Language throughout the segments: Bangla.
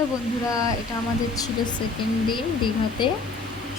হ্যালো বন্ধুরা, এটা আমাদের ছিল সেকেন্ড দিন দীঘাতে।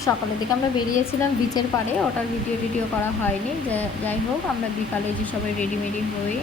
সকালের দিকে আমরা বেরিয়েছিলাম বিচের পাড়ে, ওটার ভিডিও করা হয়নি। যাই হোক, আমরা বিকালে যে সবাই রেডিমেডি হয়ে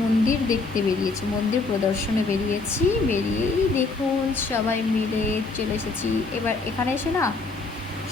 মন্দির দেখতে বেরিয়েছি, মন্দির প্রদর্শনে বেরিয়েছি। বেরিয়েই দেখুন সবাই মিলে চলে এসেছি। এবার এখানে এসে না,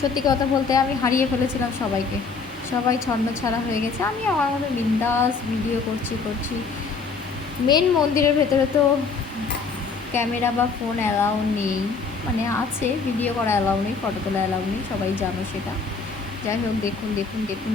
সত্যি কথা বলতে আমি হারিয়ে ফেলেছিলাম সবাইকে। সবাই ছন্ন ছাড়া হয়ে গেছে, আমি আমার মতো বিন্দাস ভিডিও করছি। মেন মন্দিরের ভেতরে তো ক্যামেরা বা ফোন অ্যালাউ নেই, মানে আছে ভিডিও করা অ্যালাউ নেই, ফটো তোলা অ্যালাউ নেই, সবাই জানো সেটা। যাই হোক,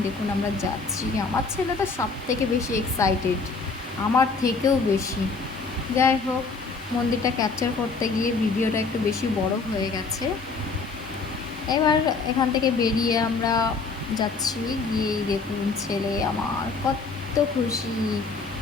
দেখুন আমরা যাচ্ছি। আমার ছেলে তো সব থেকে বেশি এক্সাইটেড, আমার থেকেও বেশি। যাই হোক, মন্দিরটা ক্যাপচার করতে গিয়ে ভিডিওটা একটু বেশি বড় হয়ে গেছে। এবার এখান থেকে বেরিয়ে আমরা যাচ্ছি, গিয়েই দেখুন ছেলে আমার কত খুশি।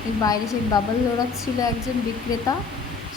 এই বাইরে সেই বাবল লোড়াচ্ছিল একজন বিক্রেতা,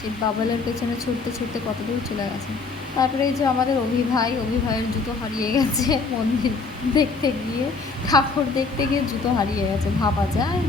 সেই বাবলের পেছনে ছুটতে কত দূর চলে গেছে। তারপরে এই যে আমাদের অভি ভাইয়ের জুতো হারিয়ে গেছে মন্দির দেখতে গিয়ে, ঠাকুর দেখতে গিয়ে জুতো হারিয়ে গেছে, ভাবা যায়।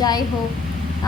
যাই হোক,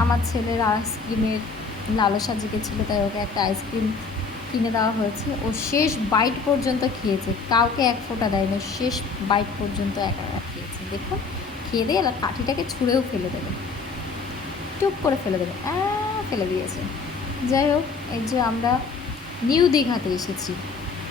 আমার ছেলের আইসক্রিমের লালসা জেগেছিল, তাই ওকে একটা আইসক্রিম কিনে দেওয়া হয়েছে। ও শেষ বাইট পর্যন্ত খেয়েছে, কাউকে এক ফোঁটা দেয়নি, শেষ বাইট পর্যন্ত একা খেয়েছে। দেখুন, খেয়ে দিয়ে কাঠিটাকে ছুঁড়েও ফেলে দেবে, টুপ করে ফেলে দেবে, ফেলে দিয়েছে। যাই হোক, এই যে আমরা নিউ দীঘাতে এসেছি।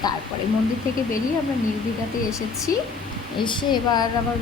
তারপরে মন্দির থেকে বেরিয়ে আমরা নিউ দীঘাতে এসেছি। এসে এবার আবার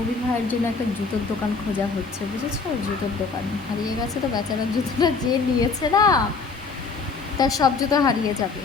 অভিভায়ের জন্য একটা জুতোর দোকান খোঁজা হচ্ছে, বুঝেছো? জুতোর দোকান হারিয়ে গেছে তো, বেচারার জুতোটা যে নিয়েছে না, তার সব জুতো হারিয়ে যাবে।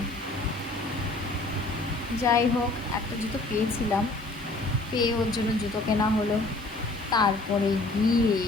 যাই হোক, একটা জুতো পেয়েছিলাম, পেয়ে ওর জন্য জুতো কেনা হলো। তারপরে গিয়ে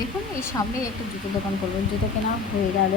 দেখুন, এই সামনে একটা জুতো দোকান করবো, জুতো কেনা হয়ে গেল।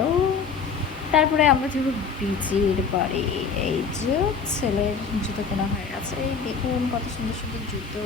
তারপরে আমরা যাবো বিচের পাড়ে। এই যে ছেলের জুতো কেনা হয়ে গেছে, দেখুন কত সুন্দর জুতো।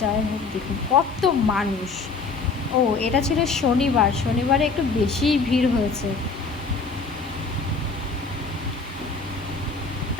যাই হোক, দেখুন কত মানুষ। ও, এটা ছিল শনিবারে একটু বেশি ভিড় হয়েছে।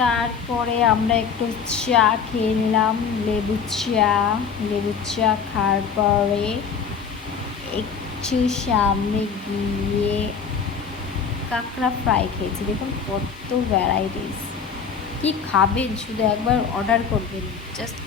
তারপরে আমরা একটু চা খেয়ে নিলাম, লেবু চা খাওয়ার পরে একটু সামনে গিয়ে কাঁকড়া ফ্রাই খেয়েছি। দেখুন কত ভ্যারাইটিস, কি খাবেন শুধু একবার অর্ডার করবেন, জাস্ট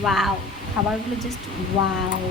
ওয়াও, খাবারগুলো জাস্ট ওয়াও।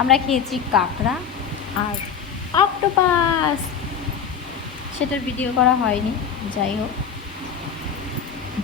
আমরা খেয়েছি কাঁকড়া আর অক্টোপাস, সেটার ভিডিও করা হয়নি। যাই হোক,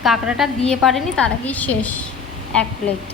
কাঁকড়াটা দিয়ে পারেনি, তার আগেই শেষ এক প্লেট।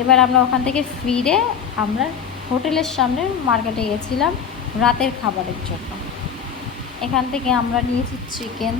এবার আমরা ওখান থেকে ফিরে আমরা হোটেলের সামনের মার্কেটে গেছিলাম রাতের খাবারের জন্য। এখান থেকে আমরা নিয়েছি চিকেন,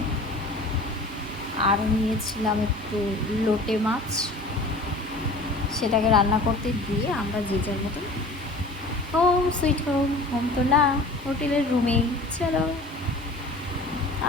আর নিয়েছিলাম একটু লোটে মাছ। সেটাকে রান্না করতে দিয়ে আমরা যে যার মতন হোম সুইট হোম তো না, হোটেলের রুমেই চলো।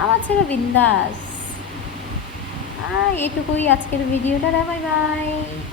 আমার ছিল বিন্দাস। এটুকুই আজকের ভিডিওটা। বাই বাই,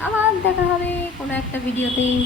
আবার দেখা হবে কোনো একটা ভিডিওতেই।